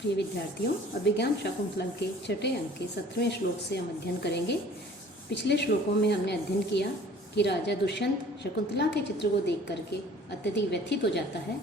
प्रिय विद्यार्थियों, अभिज्ञान शाकुंतलम के छठे अंक के 17वें श्लोक से हम अध्ययन करेंगे। पिछले श्लोकों में हमने अध्ययन किया कि राजा दुष्यंत शकुंतला के चित्र को देख करके अत्यधिक व्यथित हो जाता है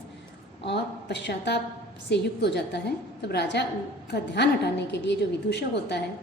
और पश्चाताप से युक्त हो जाता है। तब राजा का ध्यान हटाने के लिए जो विदूषक होता है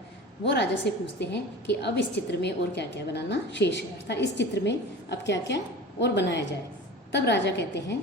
वो राजा से पूछते हैं कि अब इस चित्र में और क्या क्या बनाना शेष है, अर्थात इस चित्र में अब क्या क्या और बनाया जाए। तब राजा कहते हैं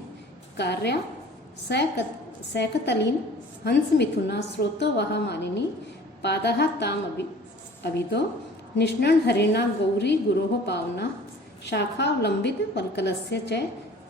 कार्या सैकतलीन हंस मिथुना स्रोतो वहा मालिनी पादः ताम अभितो निष्णन् हरिणा गौरी गुरोः पावना शाखावलंबित वल्कलस्य च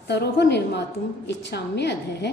तरोः निर्मातुम् इच्छाम्य अधः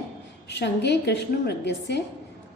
शंगे कृष्ण मृगस्य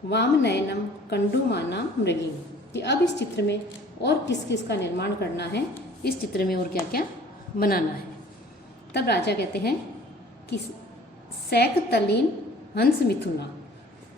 वामनयनम कंडुमाना मृगी। कि अब इस चित्र में और किस किस का निर्माण करना है, इस चित्र में और क्या क्या बनाना है। तब राजा कहते हैं कि सैकतलीन हंस मिथुना,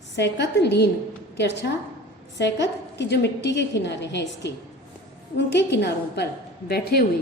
सैकत लीन के अर्थात सैकत की जो मिट्टी के किनारे हैं इसके, उनके किनारों पर बैठे हुए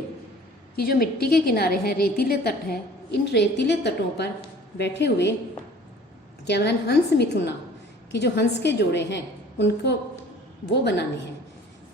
कि जो मिट्टी के किनारे हैं, रेतीले तट हैं, इन रेतीले तटों पर बैठे हुए क्या बनाना, हंस मिथुना कि जो हंस के जोड़े हैं उनको वो बनाने हैं।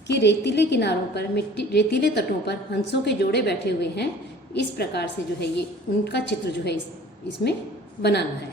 कि रेतीले किनारों पर रेतीले तटों पर हंसों के जोड़े बैठे हुए हैं, इस प्रकार से जो है ये उनका चित्र जो है इसमें बनाना है।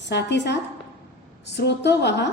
साथ ही साथ स्रोतो वहा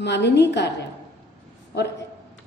मालिनी कार्य, और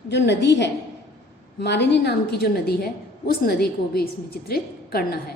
जो नदी है मालिनी नाम की जो नदी है उस नदी को भी इसमें चित्रित करना है।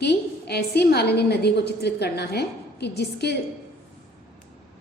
कि ऐसी मालिनी नदी को चित्रित करना है कि जिसके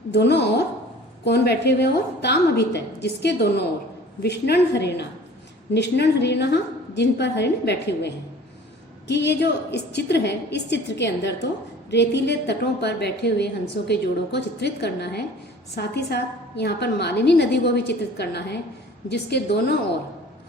दोनों ओर कौन बैठे हुए हो, ताम अभित है, जिसके दोनों ओर विष्णन हरिणा, निष्णन हरिणा जिन पर हरिण बैठे हुए हैं। कि ये जो इस चित्र है, इस चित्र के अंदर तो रेतीले तटों पर बैठे हुए हंसों के जोड़ों को चित्रित करना है, साथ ही साथ यहाँ पर मालिनी नदी को भी चित्रित करना है जिसके दोनों ओर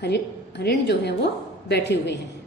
हरिण जो है वो बैठे हुए हैं।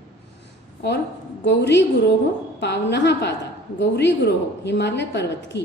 और गौरी गुरोह पावनः पादा, गौरी गुरोह हिमालय पर्वत की,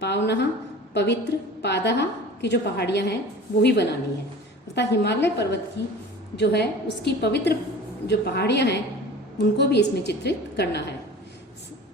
पावनः पवित्र, पादः की जो पहाड़ियाँ हैं वो भी बनानी है, अर्थात हिमालय पर्वत की जो है उसकी पवित्र जो पहाड़ियाँ हैं उनको भी इसमें चित्रित करना है।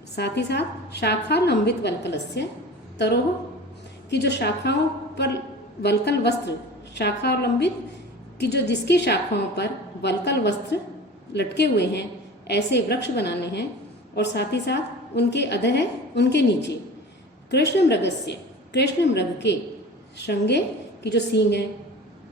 साथ ही साथ शाखा लंबित वल्कलस्य तरोह की जो शाखाओं पर वल्कल वस्त्र, शाखा लंबित की जो जिसकी शाखाओं पर वल्कल वस्त्र लटके हुए हैं ऐसे वृक्ष बनाने हैं। और साथ ही साथ उनके अधः, उनके नीचे कृष्ण मृगस्य, कृष्ण मृग के श्रृंगे की जो सींग है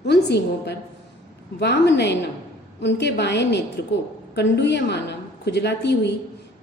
उन सींगों पर वाम नयनम, उनके बाएं नेत्र को कंडूयमानम खुजलाती हुई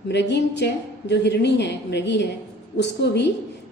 मृगीम च जो हिरणी है, मृगी है, उसको भी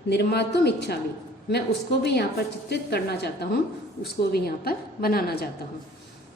निर्मातुम इच्छा भी, मैं उसको भी यहाँ पर चित्रित करना चाहता हूँ, उसको भी यहाँ पर बनाना चाहता हूँ।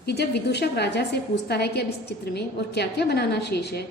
कि जब विदूषक राजा से पूछता है कि अब इस चित्र में और क्या क्या बनाना शेष है,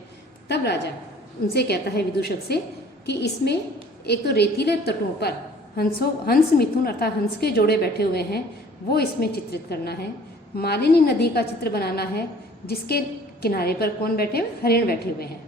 तब राजा उनसे कहता है विदूषक से कि इसमें एक तो रेतीले तटों पर हंस मिथुन अर्थात हंस के जोड़े बैठे हुए हैं वो इसमें चित्रित करना है। मालिनी नदी का चित्र बनाना है जिसके किनारे पर कौन बैठे हुए, हरिण बैठे हुए हैं।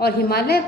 और हिमालय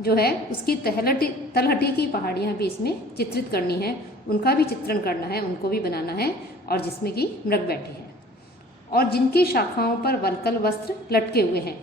जो है उसकी तलहटी की पहाड़ियाँ भी इसमें चित्रित करनी है, उनका भी चित्रण करना है, उनको भी बनाना है, और जिसमें कि मृग बैठे हैं और जिनकी शाखाओं पर वल्कल वस्त्र लटके हुए हैं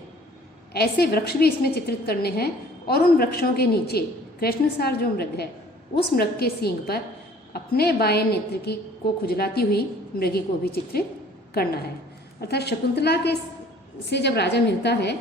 ऐसे वृक्ष भी इसमें चित्रित करने हैं। और उन वृक्षों के नीचे कृष्णसार जो मृग है उस मृग के सींग पर अपने बाएं नेत्र की को खुजलाती हुई मृगी को भी चित्रित करना है। अर्थात शकुंतला के से जब राजा मिलता है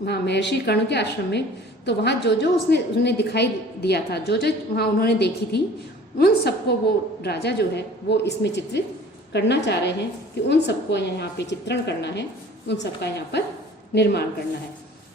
वहाँ महर्षि कर्ण के आश्रम में, तो वहाँ जो जो उसने दिखाई दिया था, जो जो वहाँ उन्होंने देखी थी, उन सबको वो राजा जो है वो इसमें चित्रित करना चाह रहे हैं कि उन सबको यहाँ पे चित्रण करना है, उन सबका यहाँ पर निर्माण करना है।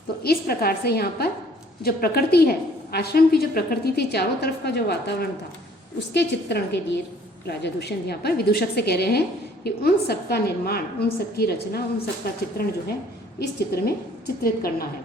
तो इस प्रकार से यहाँ पर जो प्रकृति है, आश्रम की जो प्रकृति थी, चारों तरफ का जो वातावरण था, उसके चित्रण के लिए राजा दुष्यंत यहाँ पर विदूषक से कह रहे हैं कि उन सबका निर्माण, उन सबकी रचना, उन सबका चित्रण जो है इस चित्र में चित्रित करना है।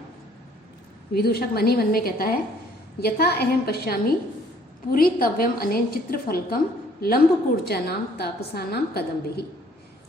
विदूषक मन ही मन में कहता है यथा अहम पश्यामि पूरी तव्यम अनेन चित्रफलकम लंबकूर्चानाम तापसानाम कदम्बिहि।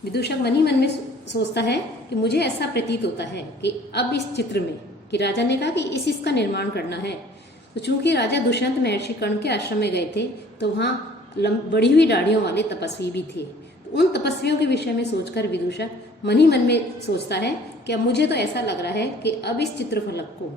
विदूषक मन ही मन में सोचता है कि मुझे ऐसा प्रतीत होता है कि अब इस चित्र में, कि राजा ने कहा कि इसका निर्माण करना है, तो चूंकि राजा दुष्यंत महर्षि कर्ण के आश्रम में गए थे तो वहाँ बढ़ी हुई दाढ़ियों वाले तपस्वी भी थे। तो उन तपस्वियों के विषय में सोचकर विदूषक मन ही मन में सोचता है कि अब मुझे तो ऐसा लग रहा है कि अब इस चित्रफलक को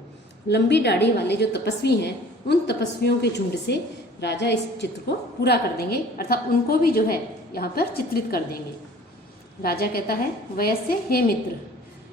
लंबी दाढ़ी वाले जो तपस्वी हैं उन तपस्वियों के झुंड से राजा इस चित्र को पूरा कर देंगे, अर्थात उनको भी जो है यहाँ पर चित्रित कर देंगे। राजा कहता है वयस्य हे मित्र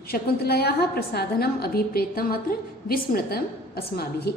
शकुंतलायाः प्रसाधनम अभिप्रेतम अत्र विस्मृतम अस्माभिः,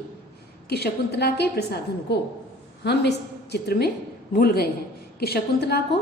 कि शकुंतला के प्रसाधन को हम इस चित्र में भूल गए हैं, कि शकुंतला को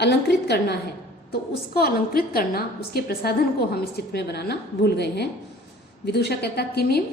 अलंकृत करना है तो उसको अलंकृत करना, उसके प्रसाधन को हम इस चित्र में बनाना भूल गए हैं। विदूषक कहता किमिव,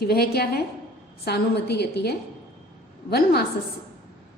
कि वह क्या है, सानुमति यति है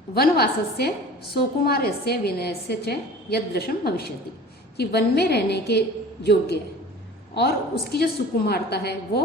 वनवासस्य सोकुमार्यस्य विनयस्य च यदृशम भविष्यति, कि वन में रहने के योग्य और उसकी जो सुकुमारता है वो,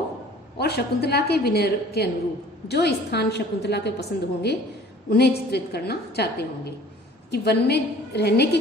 और शकुंतला के विनय के अनुरूप जो स्थान शकुंतला के पसंद होंगे उन्हें चित्रित करना चाहते होंगे, कि वन में रहने की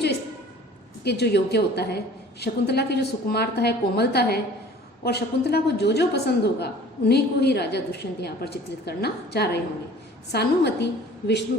जो योग्य होता है, शकुंतला की जो सुकुमारता है, कोमलता है, और शकुंतला को जो जो पसंद होगा उन्हीं को ही राजा दुष्यंत यहाँ पर चित्रित करना चाह रहे होंगे। सानुमति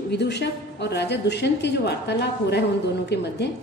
विदूषक और राजा दुष्यंत के जो वार्तालाप हो रहे हैं उन दोनों के मध्य,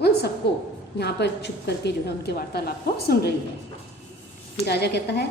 उन सबको यहाँ पर छुप करके जो है उनके वार्तालाप को सुन रही है। कि राजा कहता है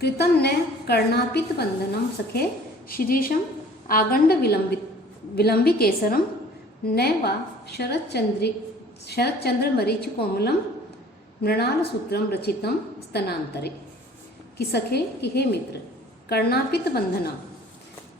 कृतं न कर्णापित बंधनम सखे शिरीषम आगंड विलंबी केसरम न वा शरच्चंद्र मरीच कोमलम मृणाल सूत्रम रचितम स्तनांतरे, कि सखे, कि हे मित्र, कर्णापित बंधनम,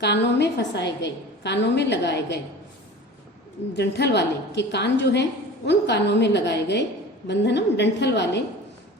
कानों में फंसाए गए, कानों में लगाए गए, डंठल वाले, कि कान जो हैं उन कानों में लगाए गए, बंधनम डंठल वाले,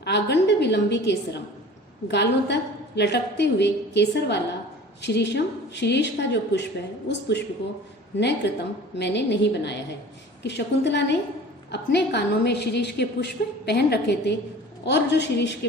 आगंड विलंबी केसरम, गालों तक लटकते हुए केसर वाला, शिरीषम, शिरीष का जो पुष्प है उस पुष्प को न कृतम, मैंने नहीं बनाया है, कि शकुंतला ने अपने कानों में शिरीष के पुष्प पहन रखे थे और जो शिरीष के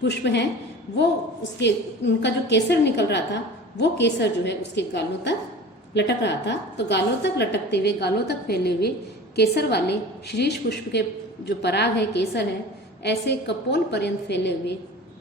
पुष्प हैं वो उसके, उनका जो केसर निकल रहा था वो केसर जो है उसके गालों तक लटक रहा था। तो गालों तक लटकते हुए, गालों तक फैले हुए केसर वाले शिरीष पुष्प के जो पराग है, केसर है, ऐसे कपोल पर्यंत फैले हुए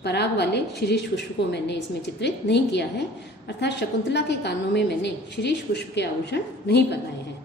पराग वाले शिरीष पुष्प को मैंने इसमें चित्रित नहीं किया है, अर्थात शकुंतला के कानों में मैंने शिरीष पुष्प के आभूषण नहीं बनाए हैं।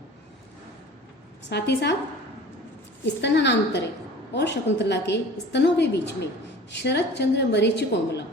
साथ ही साथ स्तनांतरे, और शकुंतला के स्तनों के बीच में शरद चंद्र मरीचि कोमलम,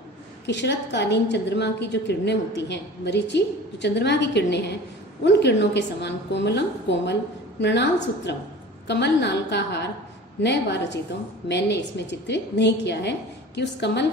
कि शरतकालीन चंद्रमा की जो किरणें होती हैं, मरीचि जो चंद्रमा की किरणें हैं, उन किरणों के समान कोमलम, कोमल, मृणाल सूत्रम, कमल नाल का हार, न वा रचितम, मैंने इसमें चित्रित नहीं किया है, कि उस कमल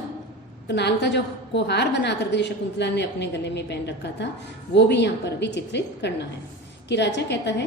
नाल का जो को हार बना करके जो शकुंतला ने अपने गले में पहन रखा था वो भी यहाँ पर अभी चित्रित करना है। कि राजा कहता है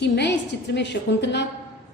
कि मैं इस चित्र में शकुंतला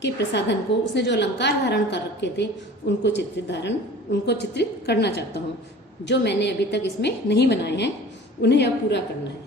के प्रसाधन को, उसने जो अलंकार धारण कर रखे थे उनको चित्रित करना चाहता हूँ, जो मैंने अभी तक इसमें नहीं बनाए हैं उन्हें अब पूरा करना है।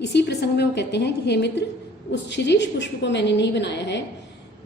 इसी प्रसंग में वो कहते हैं कि हे मित्र, उस शिरीष पुष्प को मैंने नहीं बनाया है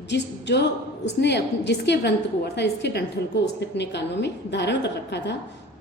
जिसके व्रंत को, अर्थात इसके डंठल को उसने अपने कानों में धारण कर रखा था,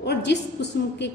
और जिस पुष्प के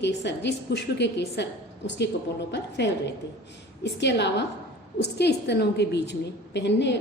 केसर उसके कपोलों पर फैल रहे थे। इसके अलावा उसके स्तनों के बीच में पहनने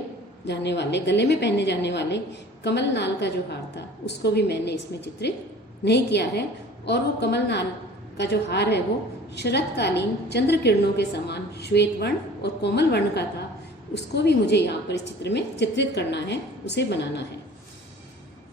जाने वाले, गले में पहने जाने वाले कमल नाल का जो हार था उसको भी मैंने इसमें चित्रित नहीं किया है, और वो कमल नाल का जो हार है वो शरतकालीन चंद्र किरणों के समान श्वेत वर्ण और कोमल वर्ण का था, उसको भी मुझे यहाँ पर इस चित्र में चित्रित करना है, उसे बनाना है।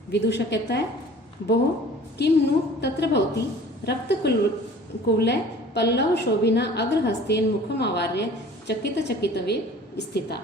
विदूषक कहता है बहु किम नु तत्र भवति रक्त कुवलय पल्लव शोभिना अग्रहस्तेन मुखम आवार्य चकित वे स्थिता।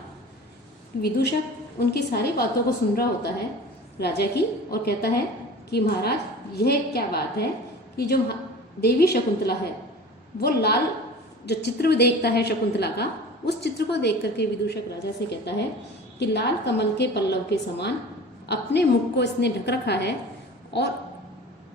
विदूषक उनकी सारी बातों को सुन रहा होता है राजा की, और कहता है कि महाराज यह क्या बात है कि जो देवी शकुंतला है वो लाल जो चित्र में देखता है शकुंतला का, उस चित्र को देख करके विदूषक राजा से कहता है कि लाल कमल के पल्लव के समान अपने मुख को इसने ढक रखा है, और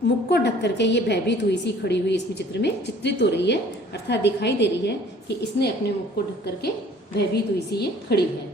मुख को ढक करके ये भयभीत हुई सी खड़ी हुई इसमें चित्र में चित्रित हो रही है, अर्थात दिखाई दे रही है कि इसने अपने मुख को ढक करके भयभीत हुई सी ये खड़ी है।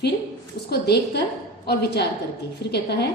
फिर उसको देखकर और विचार करके फिर कहता है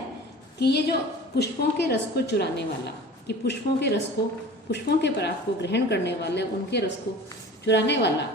कि ये जो पुष्पों के रस को चुराने वाला, कि पुष्पों के रस को, पुष्पों के पराग को ग्रहण करने वाले, उनके रस को चुराने वाला,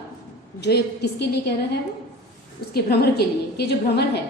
जो ये किसके लिए कह रहा है, वो उसके भ्रमर के लिए, कि जो भ्रमर है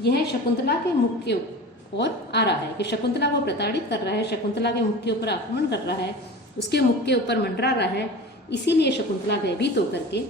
यह शकुंतला के मुख के ओर आ रहा है, कि शकुंतला को प्रताड़ित कर रहा है, शकुंतला के मुख के ऊपर आक्रमण कर रहा है, उसके मुख के ऊपर मंडरा रहा है, इसीलिए शकुंतला भयभीत होकर के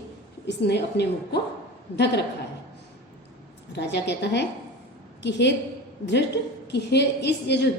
इसने अपने मुख को ढक रखा है। राजा कहता है कि हे धृष्ट, कि हे ये जो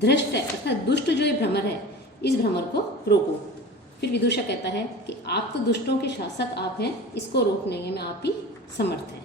धृष्ट है अर्थात दुष्ट जो ये भ्रमर है, इस भ्रमर को रोको। फिर विदूषक कहता है कि आप तो दुष्टों के शासक आप हैं, इसको रोकने में आप ही समर्थ हैं।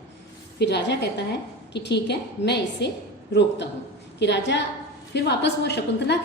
फिर राजा कहता है कि ठीक है, मैं इसे रोकता हूँ। कि राजा फिर वापस वो शकुंतला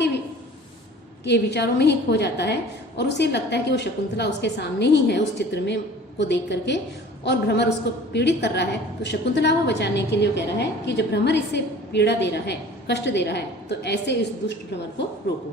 के विचारों में ही खो जाता है और उसे लगता है कि वो शकुंतला उसके सामने ही है उस चित्र में को देख करके, और भ्रमर उसको पीड़ित कर रहा है। तो शकुंतला को बचाने के लिए वो कह रहा है कि जब भ्रमर इसे पीड़ा दे रहा है, कष्ट दे रहा है, तो ऐसे इस दुष्ट भ्रमर को रोको।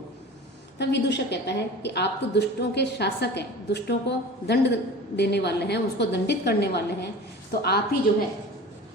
तब विदूषक कहता है कि आप तो दुष्टों के शासक हैं, दुष्टों को दंड देने वाले हैं, उसको दंडित करने वाले हैं, तो आप ही जो है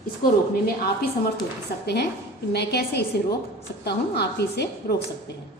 इसको रोकने में आप ही समर्थ हो सकते हैं कि मैं कैसे इसे रोक सकता हूँ, आप ही इसे रोक सकते हैं।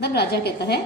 तब राजा कहता है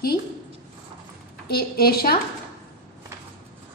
कि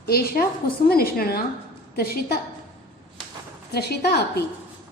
ऐशा कुसुम निष्णा त्रषिता अपि,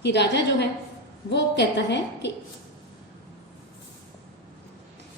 कि राजा जो है वो कहता है कि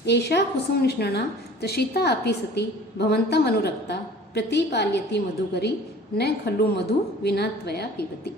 ऐशा कुसुम निष्णा त्रषिता अपि सती भवंतम अनुरक्ता प्रतिपाल्यति मधुकरी न खलु मधु विना त्वया पीबती।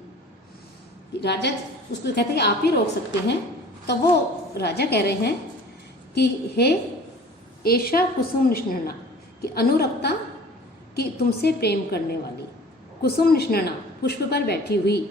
राजा उसको कहते हैं कि आप ही रोक सकते हैं। तब वो राजा कह रहे हैं कि हे ऐशा कुसुम निष्णा, कि अनुरक्ता, कि तुमसे प्रेम करने वाली, कुसुम निष्णा पुष्प पर बैठी हुई,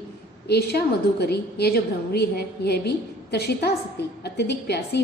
ऐशा मधुकरी, यह जो भ्रमरी है यह भी, त्रषिता सती अत्यधिक प्यासी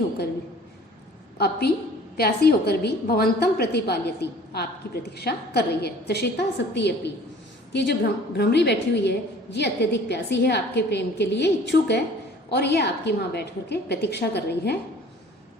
होकर भी भवंतम प्रतिपाल्यति, आपकी प्रतीक्षा कर रही है। त्रषिता सती अपि, कि जो भ्रमरी बैठी हुई है ये अत्यधिक प्यासी है, आपके प्रेम के लिए इच्छुक है, और ये आपकी वहां बैठ करके प्रतीक्षा कर रही है।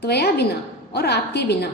त्वया बिना, और आपके बिना,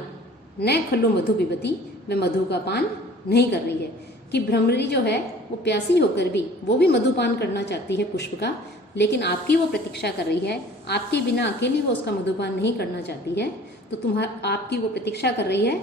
न खल्लु मधु पिबती, वह मधु का पान नहीं कर रही है। कि भ्रमरी जो है वो प्यासी होकर भी वो भी मधुपान करना चाहती है पुष्प का, लेकिन आपकी वो प्रतीक्षा कर रही है, आपके बिना अकेली वो उसका मधुपान नहीं करना चाहती है, तो आपकी वो प्रतीक्षा कर रही है।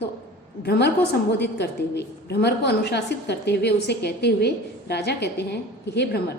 तो भ्रमर को संबोधित करते हुए, भ्रमर को अनुशासित करते हुए, उसे कहते हुए राजा कहते हैं कि हे भ्रमर,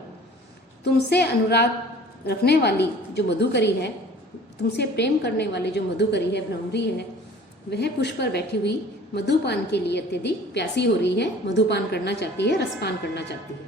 तुमसे अनुराग रखने वाली जो मधुकरी है, तुमसे प्रेम करने वाली जो मधुकरी है, भ्रमरी है, वह पुष्प पर बैठी हुई मधुपान के लिए अत्यधिक प्यासी हो रही है, मधुपान करना चाहती है, रसपान करना चाहती है,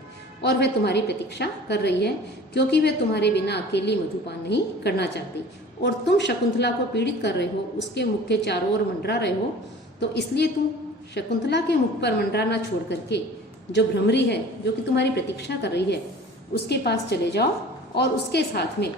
और वह तुम्हारी प्रतीक्षा कर रही है, क्योंकि वह तुम्हारे बिना अकेली मधुपान नहीं करना चाहती। और तुम शकुंतला को पीड़ित कर रहे हो, उसके मुख के चारों ओर मंडरा रहे हो, तो इसलिए तुम शकुंतला के मुख पर मंडराना छोड़ करके जो भ्रमरी है, जो कि तुम्हारी प्रतीक्षा कर रही है, उसके पास चले जाओ और उसके साथ में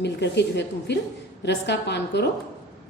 मिलकर के जो है तुम फिर रस का पान करो,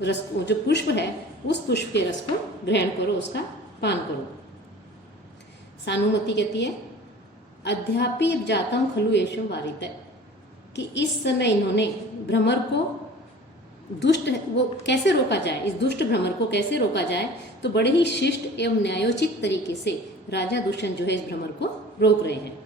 रस जो पुष्प है उस पुष्प के रस को ग्रहण करो, उसका पान करो। सानुमति कहती है अध्यापि जातम खलु येषु वारित, कि इस समय इन्होंने भ्रमर को दुष्ट वो कैसे रोका जाए, इस दुष्ट भ्रमर को कैसे रोका जाए, तो बड़े ही शिष्ट एवं न्यायोचित तरीके से राजा दुष्यंत जो है इस भ्रमर को रोक रहे हैं।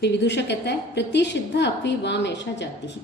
फिर विदूषक कहता है प्रतिषिद्धा अपि वाम ऐसा जाति ही,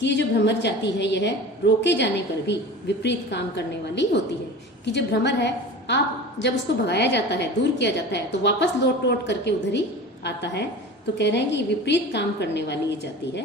कि जो भ्रमर जाति है यह रोके जाने पर भी विपरीत काम करने वाली होती है। कि जो भ्रमर है, आप जब उसको भगाया जाता है, दूर किया जाता है, तो वापस लौट लौट करके उधर ही आता है। तो कह रहे हैं कि विपरीत काम करने वाली ये जाति है।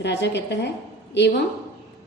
राजा कहता है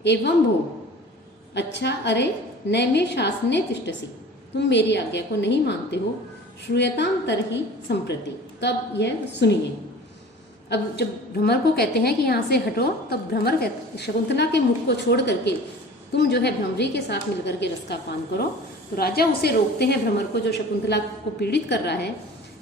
एवं भो, अच्छा अरे न में शासने तिष्ठसी, तुम मेरी आज्ञा को नहीं मानते हो, श्रूयताम तरहि संप्रति, तब यह सुनिए। अब जब भ्रमर को कहते हैं कि यहाँ से हटो, तब भ्रमर शकुंतला के मुख को छोड़ करके तुम जो है भ्रमरी के साथ मिलकर के रस का पान करो। तो राजा उसे रोकते हैं, भ्रमर को, जो शकुंतला को पीड़ित कर रहा है।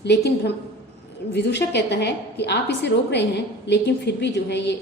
लेकिन विदूषक कहता है कि आप इसे रोक रहे हैं, लेकिन फिर भी जो है ये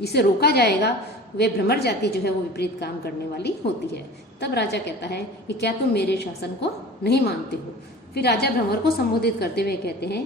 इसे रोका जाएगा, वे भ्रमर जाति जो है वो विपरीत काम करने वाली होती है। तब राजा कहता है कि क्या तुम मेरे शासन को नहीं मानते हो। फिर राजा भ्रमर को संबोधित करते हुए कहते हैं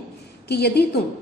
कि यदि तुम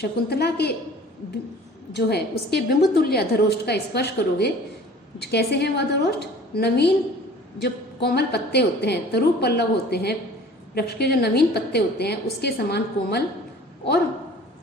शकुंतला के जो है उसके बिंब तुल्य अधरोष्ट का स्पर्श करोगे, कैसे है वह अधरोष्ट, नवीन जो कोमल पत्ते होते हैं, तरु पल्लव होते हैं, वृक्ष के जो नवीन पत्ते होते हैं उसके समान कोमल, और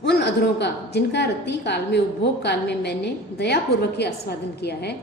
उन अधरों का जिनका रति काल में, उपभोग काल में मैंने दयापूर्वक ही आस्वादन किया है,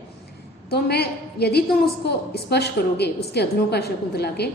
तो मैं यदि तुम उसको स्पर्श करोगे, उसके अधरों का शकुंतला के,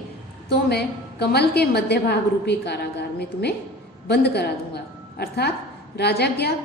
तो मैं कमल के मध्य भाग रूपी कारागार में तुम्हें बंद करा दूंगा। अर्थात राजाज्ञा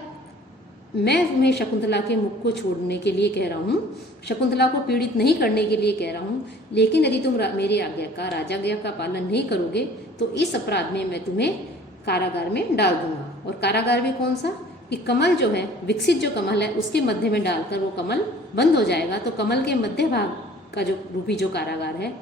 मैं शकुंतला के मुख को छोड़ने के लिए कह रहा हूँ, शकुंतला को पीड़ित नहीं करने के लिए कह रहा हूँ, लेकिन यदि तुम मेरी आज्ञा का, राजाज्ञा का पालन नहीं करोगे तो इस अपराध में मैं तुम्हें कारागार में डाल दूंगा। और कारागार भी कौन सा, कि कमल जो है, विकसित जो कमल है उसके मध्य में डालकर वो कमल बंद हो जाएगा। तो कमल के मध्य भाग का जो रूपी जो कारागार है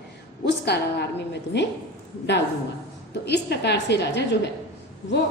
उस कारागार में मैं तुम्हें डाल दूंगा। तो इस प्रकार से राजा जो है वो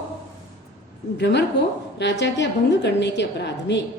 भ्रमर को राजा के भंग करने के अपराध में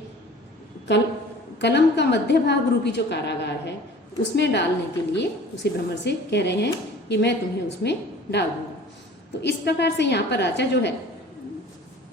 कलम का मध्य भाग रूपी जो कारागार है उसमें डालने के लिए उसे भ्रमर से कह रहे हैं कि मैं तुम्हें उसमें डाल दूंगा। तो इस प्रकार से यहाँ पर राजा जो है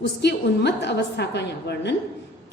उसकी उन्मत्त अवस्था का यहाँ वर्णन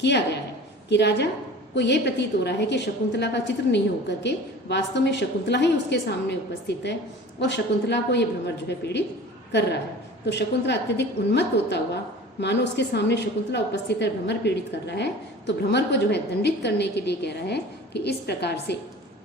किया गया है कि राजा को यह प्रतीत हो रहा है कि शकुंतला का चित्र नहीं होकर के वास्तव में शकुंतला ही उसके सामने उपस्थित है और शकुंतला को यह भ्रमर जो है पीड़ित कर रहा है। तो शकुंतला अत्यधिक उन्मत्त होता हुआ मानो उसके सामने शकुंतला उपस्थित है, भ्रमर पीड़ित कर रहा है। तो भ्रमर को जो है दंडित करने के लिए कह रहा है कि इस प्रकार से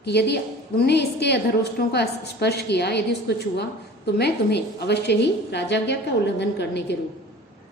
कि यदि तुमने इसके अधरोष्टों का स्पर्श किया, यदि उसको छुआ, तो मैं तुम्हें अवश्य ही राजाज्ञा का उल्लंघन करने के रूप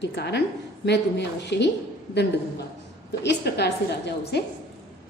के कारण मैं तुम्हें अवश्य ही दंड दूंगा। तो इस प्रकार से राजा उसे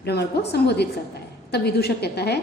भ्रमर को संबोधित करता है। तब विदूषक कहता है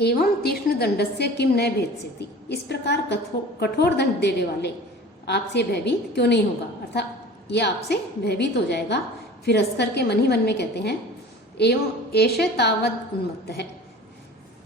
एवं तीक्ष्ण दंडस्य किम न भेदस्यति, इस प्रकार कठोर दंड देने वाले आपसे भयभीत क्यों नहीं होगा, अर्थात यह आपसे भयभीत हो जाएगा। फिर हंस करके मन ही मन में कहते हैं एवं ऐसे तावत उन्मत्त है,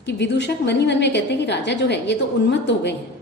कि विदूषक मन ही मन में कहते हैं कि राजा जो है ये तो उन्मत्त हो गए हैं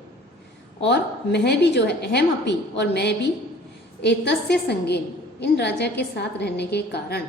और मैं भी जो है अहम अपी, और मैं भी एतस्य संगेन, इन राजा के साथ रहने के कारण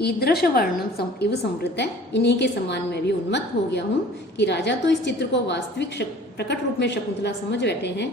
ईदृश वर्णम इव समृद्ध है, इन्हीं के समान मैं भी उन्मत्त हो गया हूँ कि राजा तो इस चित्र को वास्तविक प्रकट रूप में शकुंतला समझ बैठे हैं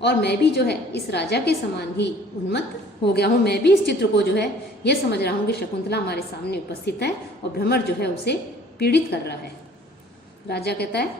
और मैं भी जो है इस राजा के समान ही उन्मत्त हो गया हूँ। मैं भी इस चित्र को जो है यह समझ रहा हूँ कि शकुंतला हमारे सामने उपस्थित है और भ्रमर जो है उसे पीड़ित कर रहा है। राजा कहता है,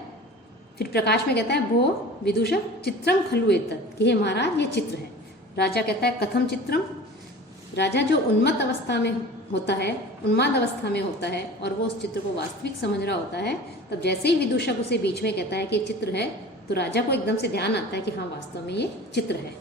फिर प्रकाश में कहता है भो विदूषक चित्रम खलु एतत्, कि हे महाराज ये चित्र है। राजा कहता है कथम चित्रम, राजा जो उन्मत्त अवस्था में होता है, उन्माद अवस्था में होता है और वो उस चित्र को वास्तविक समझ रहा होता है, तब जैसे ही विदूषक उसे बीच में कहता है कि चित्र है, तो राजा को एकदम से ध्यान आता है कि हाँ वास्तव में ये चित्र है।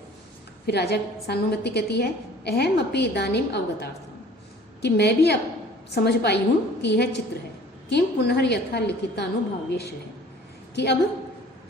फिर राजा सानुमति कहती है अहम अपि इदानीम अवगतार्थम, कि मैं भी अब समझ पाई हूँ कि यह चित्र है। किम पुनः यथा लिखितानुभावेश है, कि अब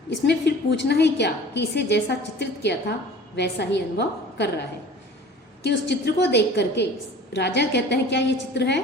इसमें फिर पूछना ही क्या कि इसे जैसा चित्रित किया था वैसा ही अनुभव कर रहा है। कि उस चित्र को देख करके राजा कहते हैं क्या ये चित्र है,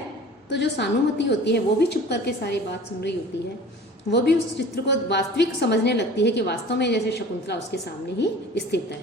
तो जो सानुमति होती है वो भी चुप करके सारी बात सुन रही होती है, वो भी उस चित्र को वास्तविक समझने लगती है कि वास्तव में जैसे शकुंतला उसके सामने ही स्थित है।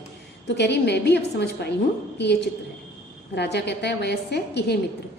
तो कह रही मैं भी अब समझ पाई हूँ कि ये चित्र है। राजा कहता है वयस्य कि हे मित्र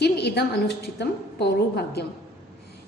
किम इदम अनुष्ठितम पौरोभाग्यम,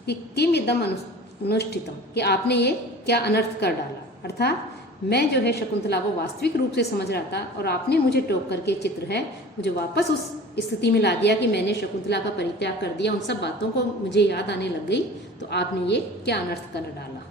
कि किम इदम अनुष्ठितम, कि आपने ये क्या अनर्थ कर डाला। अर्थात मैं जो है शकुंतला को वास्तविक रूप से समझ रहा था और आपने मुझे टोक करके चित्र है मुझे वापस उस स्थिति में ला दिया कि मैंने शकुंतला का परित्याग कर दिया, उन सब बातों को मुझे याद आने लग गई, तो आपने ये क्या अनर्थ कर डाला।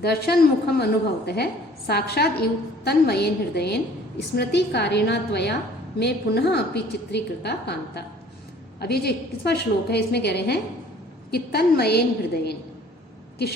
दर्शन मुखम अनुभवत है साक्षात इव तन्मयेन हृदयेन स्मृति कारेणा त्वया में पुनः अपि चित्रीकृता कांता। अब ये जो 21वां श्लोक है इसमें कह रहे हैं कि तन्मयेन हृदयेन, कि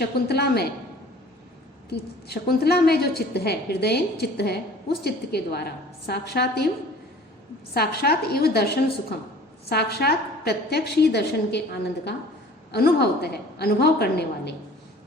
शकुंतला में जो चित्त है, हृदय चित्त है, उस चित्त के द्वारा साक्षात इव दर्शन सुखम, साक्षात प्रत्यक्ष ही दर्शन के आनंद का अनुभवत है, अनुभव करने वाले।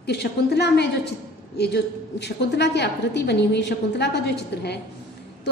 कि शकुंतला में जो शकुंतला की आकृति बनी हुई शकुंतला का जो चित्र है, तो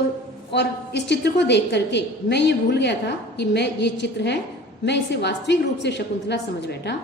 और इस चित्र को देख करके मैं ये भूल गया था कि मैं ये चित्र है, मैं इसे वास्तविक रूप से शकुंतला समझ बैठा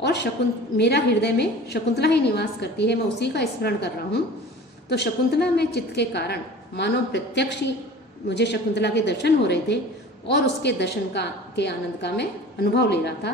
और मेरा हृदय में शकुंतला ही निवास करती है, मैं उसी का स्मरण कर रहा हूँ। तो शकुंतला में चित्त के कारण मानो प्रत्यक्ष ही मुझे शकुंतला के दर्शन हो रहे थे और उसके दर्शन के आनंद का मैं अनुभव ले रहा था।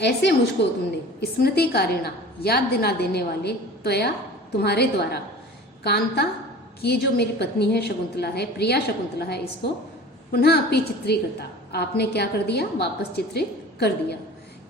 ऐसे मुझको तुमने स्मृति कारिणा, याद दिला देने वाले, त्वया तुम्हारे द्वारा, कांता की जो मेरी पत्नी है शकुंतला है, प्रिया शकुंतला है, इसको पुनः अपनी चित्रीकृता, आपने क्या कर दिया, वापस चित्रित कर दिया।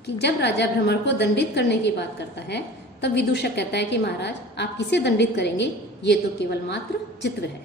कि जब राजा भ्रमर को दंडित करने की बात करता है तब विदूषक कहता है कि महाराज आप किसे दंडित करेंगे, ये तो केवल मात्र चित्र है।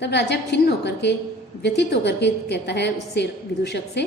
तब राजा खिन्न होकर के, व्यथित होकर के कहता है उससे, विदूषक से,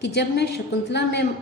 कि जब मैं शकुंतला में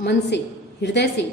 मन से, हृदय से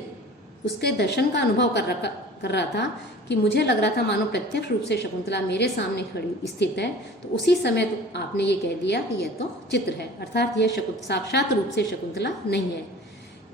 उसके दर्शन का अनुभव कर रहा था कि मुझे लग रहा था मानो प्रत्यक्ष रूप से शकुंतला मेरे सामने खड़ी स्थित है, तो उसी समय तो आपने ये कह दिया कि यह तो चित्र है, अर्थात यह साक्षात रूप से शकुंतला नहीं है।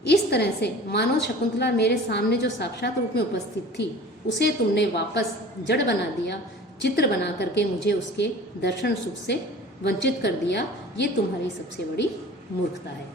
इस तरह से मानो शकुंतला मेरे सामने जो साक्षात रूप में उपस्थित थी उसे तुमने वापस जड़ बना दिया, चित्र बना करके मुझे उसके दर्शन सुख से वंचित कर दिया। ये तुम्हारी सबसे बड़ी मूर्खता है।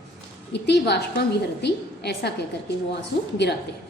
इति बाष्पम विहरती, ऐसा कहकर के वो आंसू गिराते हैं।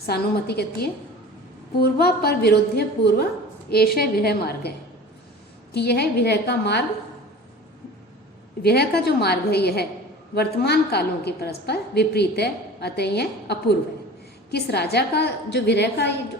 सानुमति कहती है पूर्वा पर विरोध्य पूर्व ऐसे विरह मार्ग है, कि यह विरह का मार्ग, विरह का जो मार्ग है यह वर्तमान कालों के परस्पर विपरीत है, अतः यह अपूर्व है। किस राजा का जो विरह का ये जो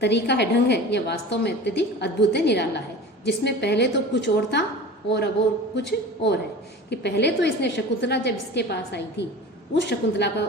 तरीका है, ढंग है, यह वास्तव में अत्यधिक अद्भुत है, निराला है, जिसमें पहले तो कुछ और था और अब और कुछ और है। कि पहले तो इसने शकुंतला जब इसके पास आई थी उस शकुंतला का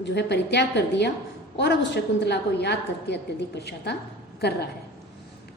जो है परित्याग कर दिया और अब उस शकुंतला को याद करके अत्यधिक पश्चाताप कर रहा है।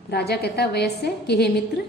राजा कहता वैसे कि हे मित्र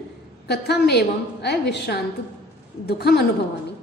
कथम एवं अविश्रांत दुखम अनुभवामि,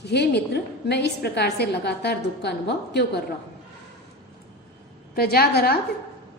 कि हे मित्र मैं इस प्रकार से लगातार दुख का अनुभव क्यों कर रहा हूँ। प्रजागरात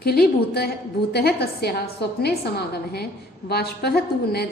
खिलीभूत है तस्याः स्वप्ने समागम है, बाष्पः तु न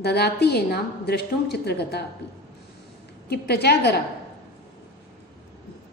ददाति ये नाम द्रष्टुम चित्रगता अपि। कि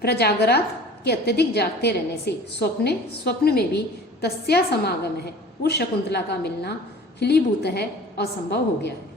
प्रजागरात के अत्यधिक जागते रहने से स्वप्न में भी तस्या समागम है, उस शकुंतला का मिलना खिलीभूत है, असंभव हो गया है।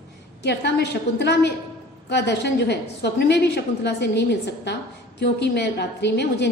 कि अर्थात मैं शकुंतला में का दर्शन जो है स्वप्न में भी शकुंतला से नहीं मिल सकता, क्योंकि मैं रात्रि में मुझे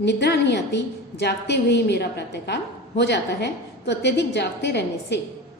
निद्रा नहीं आती, जागते हुए ही मेरा प्रातःकाल हो जाता है। तो अत्यधिक जागते रहने से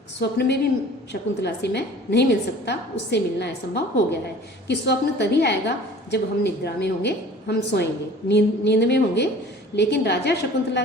स्वप्न में भी शकुंतला से मैं नहीं मिल सकता, उससे मिलना असंभव हो गया है। कि स्वप्न तभी आएगा जब हम निद्रा में होंगे, हम सोएंगे, नींद में होंगे। लेकिन राजा शकुंतला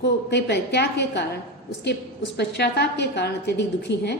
को कई परित्याग के कारण, उसके उस पश्चाताप के कारण अत्यधिक दुखी हैं,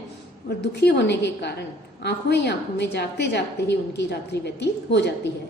और दुखी होने के कारण आंखों ही आंखों में जागते जागते ही उनकी रात्रि व्यतीत हो जाती है।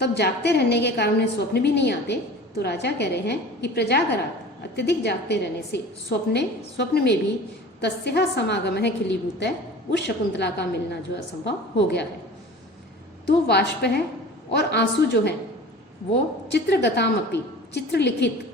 तब जागते रहने के कारण उन्हें स्वप्न भी नहीं आते। तो राजा कह रहे हैं कि प्रजागरात अत्यधिक जागते रहने से स्वप्न में भी तस्या समागम है खिलीभूत है, उस शकुंतला का मिलना जो असंभव हो गया है। तो वाष्प है और आंसू जो है वो चित्रगताम अपि, चित्रलिखित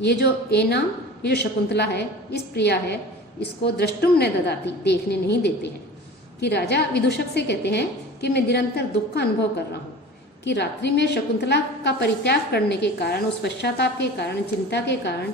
ये जो एनाम, ये जो शकुंतला है, इस प्रिया है, इसको द्रष्टुम न ददाति, देखने नहीं देते हैं। कि राजा विदूषक से कहते हैं कि मैं निरंतर दुख का अनुभव कर रहा हूँ, कि रात्रि में शकुंतला का परित्याग करने के कारण, उस पश्चाताप के कारण, चिंता के कारण,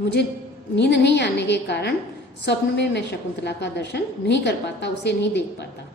मुझे नींद नहीं आने के कारण स्वप्न में मैं शकुंतला का दर्शन नहीं कर पाता, उसे नहीं देख पाता।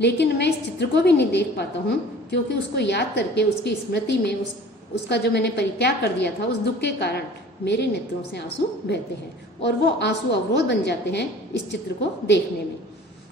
लेकिन मैं इस चित्र को भी नहीं देख पाता हूँ, क्योंकि उसको याद करके उसकी स्मृति में उसका जो मैंने परित्याग कर दिया था, उस दुख के कारण मेरे नेत्रों से आंसू बहते हैं, और वो आंसू अवरोध बन जाते हैं इस चित्र को देखने में।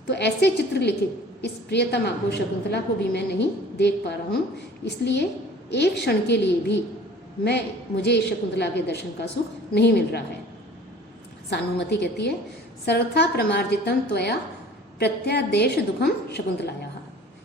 तो ऐसे चित्र लिखित इस प्रियतमा को, शकुंतला को भी मैं नहीं देख पा रहा हूँ, इसलिए एक क्षण के लिए भी मुझे इस शकुंतला के दर्शन का सुख नहीं मिल रहा है। सानुमति कहती है सर्वथा प्रमार्जितम त्वया प्रत्यादेश दुखम शकुंतलाया,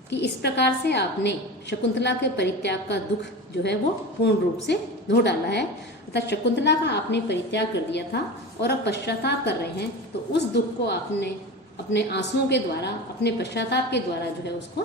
कि इस प्रकार से आपने शकुंतला के परित्याग का दुख जो है वो पूर्ण रूप से धो डाला है। अर्थात शकुंतला का आपने परित्याग कर दिया था और अब पश्चाताप कर रहे हैं, तो उस दुख को आपने अपने आंसुओं के द्वारा, अपने पश्चाताप के द्वारा जो है उसको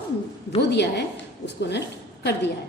धो दिया है, उसको नष्ट कर दिया है।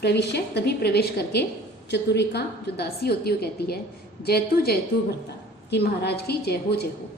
प्रविश्य, तभी प्रवेश करके चतुरिका जो दासी होती है वो कहती है जयतु भर्ता, कि महाराज की जय हो जय हो।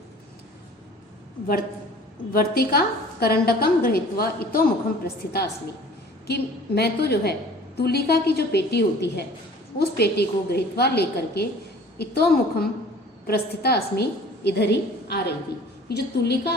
वर्तिका करंडकम गृहीत्वा इतो मुखम प्रस्थिता अस्मि, कि मैं तो जो है तुलिका की जो पेटी होती है उस पेटी को गृहीत्वा लेकर के इतो मुखम प्रस्थिता अस्मि, इधर ही आ रही थी। ये जो तुलिका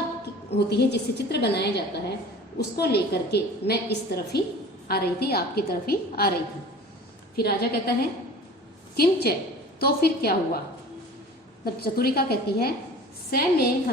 होती है जिससे चित्र बनाया जाता है, उसको लेकर के मैं इस तरफ ही आ रही थी, आपकी तरफ ही आ रही थी। फिर राजा कहता है किम च, तो फिर क्या हुआ। तब चतुरिका कहती है स में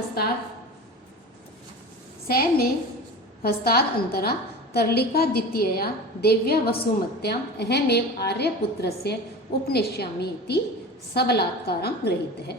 हस्ताद अंतरा तरलिका द्वितीया देव्या वसुमत्याम अहमेव आर्यपुत्रस्य उपनेश्यामि इति सबलात्कारम गृहीत है।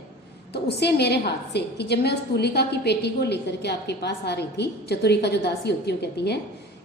तो उसे मेरे हाथ से, कि जब मैं उस तुलिका की पेटी को लेकर के आपके पास आ रही थी, चतुरिका जो दासी होती है वो कहती है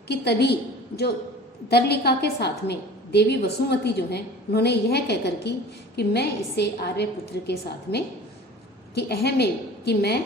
कि तभी जो तरलिका के साथ में देवी वसुमती जो है, उन्होंने यह कहकर कि मैं इसे आर्यपुत्र के साथ में, कि अहमेव, कि मैं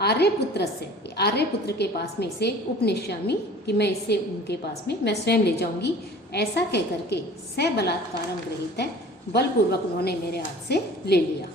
आर्यपुत्र से, आर्यपुत्र के पास में इसे उपनिश्यामी, कि मैं इसे उनके पास में मैं स्वयं ले जाऊंगी, ऐसा कह करके स बलात्कारम गृहीत है, बलपूर्वक उन्होंने मेरे हाथ से ले लिया।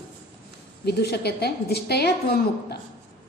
विदूषक कहता है दिष्टया त्वम मुक्ता,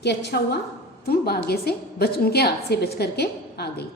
कि अच्छा हुआ तुम भाग्य से उनके हाथ से बच करके आ गई।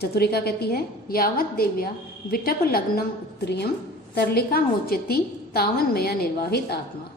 चतुरिका कहती है यावत देव्या विटप लग्नम उत्तरीयम तरलिका मोचती तावन मया निर्वाहित आत्मा,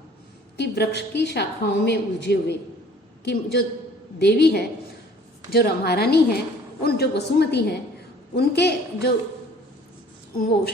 कि वृक्ष की शाखाओं में उलझे हुए, कि जो देवी है, जो महारानी है, उन जो वसुमती हैं, उनके जो वो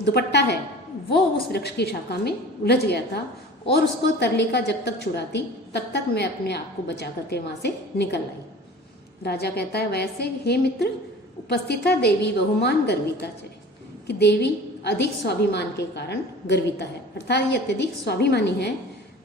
दुपट्टा है वो उस वृक्ष की शाखा में उलझ गया था और उसको तरलिका जब तक छुड़ाती तब तक मैं अपने आप को बचा करके वहां से निकल आई। राजा कहता है, वैसे हे मित्र उपस्थिता देवी बहुमान गर्विता च, कि देवी अधिक स्वाभिमान के कारण गर्विता है, अर्थात ये अत्यधिक स्वाभिमानी है।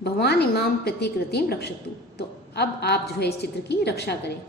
भगवान इमाम प्रतिकृति रक्षतु, तो अब आप जो है इस चित्र की रक्षा करें।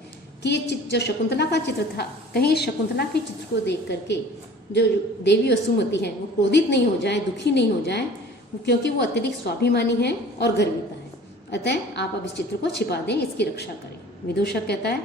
कि ये चित्र जो शकुंतला का चित्र था, कहीं शकुंतला के चित्र को देख करके जो देवी वसुमती है वो क्रोधित नहीं हो जाए, दुखी नहीं हो जाए, क्योंकि वो अत्यधिक स्वाभिमानी है और गर्विता है। अतः आप अब इस चित्र को छिपा दें, इसकी रक्षा करें। विदूषक कहता है,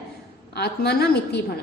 आत्माना मिति भण।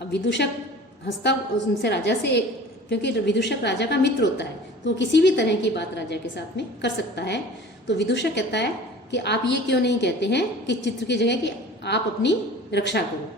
अब विदूषक हंसता उनसे राजा से, क्योंकि विदूषक राजा का मित्र होता है तो किसी भी तरह की बात राजा के साथ में कर सकता है। तो विदूषक कहता है कि आप ये क्यों नहीं कहते हैं कि चित्र की जगह कि आप अपनी रक्षा करो,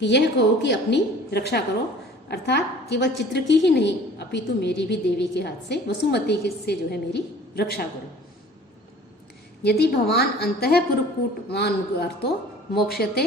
कि यह कहो कि अपनी रक्षा करो, अर्थात केवल चित्र की ही नहीं अपितु मेरी भी देवी के हाथ से वसुमती से जो है मेरी रक्षा करो। यदि भगवान अंतःपुरकूटवान तो मोक्षते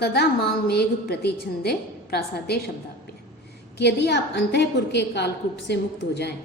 तदा मांग मेघ प्रतिछंदे प्रासादे शब्दाप्य, कि यदि आप अंतःपुर के कालकूट से मुक्त हो जाएं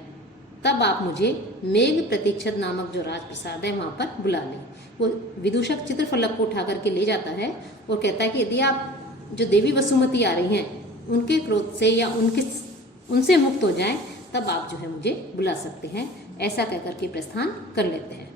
तब आप मुझे मेघ प्रतीक्षद नामक जो राजप्रसाद है वहां पर बुला लें। वो विदूषक चित्रफलक को उठा करके ले जाता है और कहता है कि यदि आप जो देवी वसुमती आ रही हैं उनके क्रोध से या उनसे मुक्त हो जाएं तब आप जो है मुझे बुला सकते हैं, ऐसा कहकर के प्रस्थान कर लेते हैं।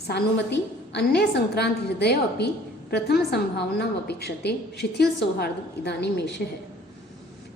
सानुमति अन्य संक्रांत हृदय अपि प्रथम संभावना वपेक्षते शिथिल सौहार्द इदानीमेश है,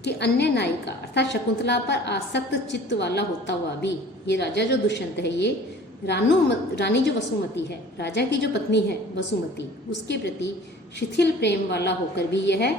कि अन्य नायिका अर्थात शकुंतला पर आसक्त चित्त वाला होता हुआ भी ये राजा जो दुष्यंत है, ये रानी जो वसुमती है, राजा की जो पत्नी है वसुमती, उसके प्रति शिथिल प्रेम वाला होकर भी यह है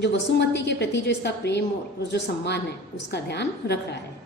जो वसुमती के प्रति जो इसका प्रेम और जो सम्मान है उसका ध्यान रख रहा है।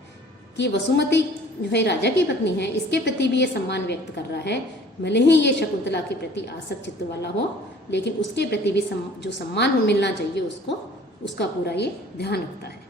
कि वसुमती जो है राजा की पत्नी है, इसके प्रति भी ये सम्मान व्यक्त कर रहा है, भले ही ये शकुंतला के प्रति आसक्त चित्त वाला हो, लेकिन उसके प्रति भी जो सम्मान मिलना चाहिए उसको, उसका पूरा ये ध्यान रखता है।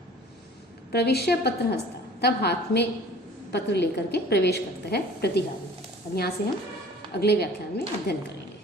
प्रविश्य पत्र हस्ता, तब हाथ में पत्र लेकर के प्रवेश करता है प्रतिहारी। अब यहाँ से हम अगले व्याख्यान में अध्ययन करेंगे।